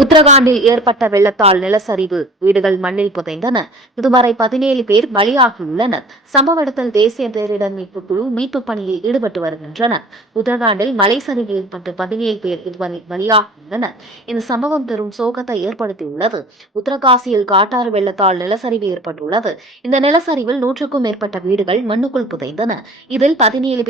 உத்தரகாண்டில் ஏற்பட்ட வெள்ளத்தால் நிலச்சரிவு, வீடுகள் மண்ணில் புதைந்தன. இதுவரை 17 பேர் பலியாகியுள்ளனர். சம்பவ இடத்தில் தேசிய பேரிடர் மீட்பு குழு மீட்பு பணியில் ஈடுபட்டு வருகின்றனர். உத்தரகாண்டில் மலை சரிவு ஏற்பட்டு 17 பேர் இதுவரை பலியாகியுள்ளனர். இந்த சம்பவம் பெரும் சோகத்தை ஏற்படுத்தியுள்ளது. உத்தரகாசியில் காட்டாறு வெள்ளத்தால் நிலச்சரிவு ஏற்பட்டுள்ளது. இந்த நிலச்சரிவில் 100க்கும் மேற்பட்ட வீடுகள் மண்ணுக்குள் புதைந்தன. இதில் 17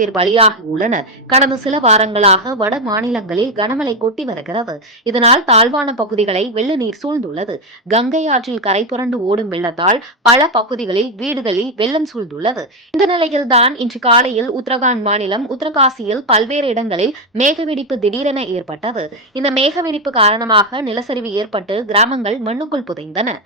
பேர் பலியாகியுள்ளனர். கடந்த சில வாரங்களாக வட மாநிலங்களில் கனமழை கொட்டி வருகிறது. இதனால் தாழ்வான பகுதிகளை வெள்ள நீர் சூழ்ந்துள்ளது. கங்கை ஆற்றில் கரை புரண்டு ஓடும் வெள்ளத்தால் பல பகுதிகளில் வீடுகளில் வெள்ளம் சூழ்ந்துள்ளது. இந்த நிலையில்தான் இன்று காலையில் உத்தரகாண்ட் மாநிலம் உத்தரகாசியில் பல்வேறு இடங்களில் மேகவெடிப்பு திடீரென ஏற்பட்டது. இந்த மேகவெடிப்பு காரணமாக நிலச்சரிவு ஏற்பட்டு கிராமங்கள் மண்ணுக்குள் புதைந்தன.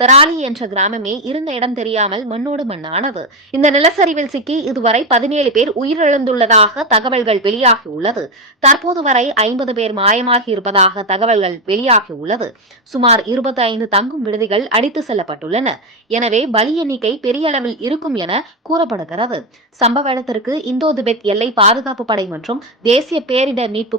தராலி என்ற கிராமமே இருந்த இடம் தெரியாமல் மண்ணோடு மண்ணானது. இந்த நிலச்சரிவில் சிக்கி இதுவரை 17 பேர் உயிரிழந்துள்ளதாக தகவல்கள் வெளியாகியுள்ளது. தற்போது வரை 50 பேர் மாயமாகி இருப்பதாக தகவல்கள் வெளியாகியுள்ளது. சுமார் 25 தங்கும் விடுதிகள் அடித்து செல்லப்பட்டுள்ளன. எனவே பலி எண்ணிக்கை பெரிய அளவில் இருக்கும் என கூறப்படுகிறது. சம்பவ இடத்திற்கு இந்தோ திபெத் எல்லை பாதுகாப்பு படை மற்றும் தேசிய பேரிடர் மீட்பு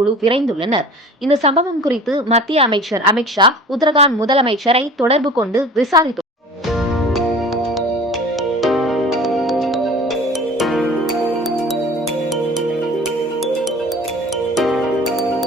குழு விரைந்துள்ளனர். இந்த சம்பவம் குறித்து மத்திய அமைச்சர் அமித்ஷா உத்தரகாண்ட் முதலமைச்சரை தொடர்பு கொண்டு விசாரித்து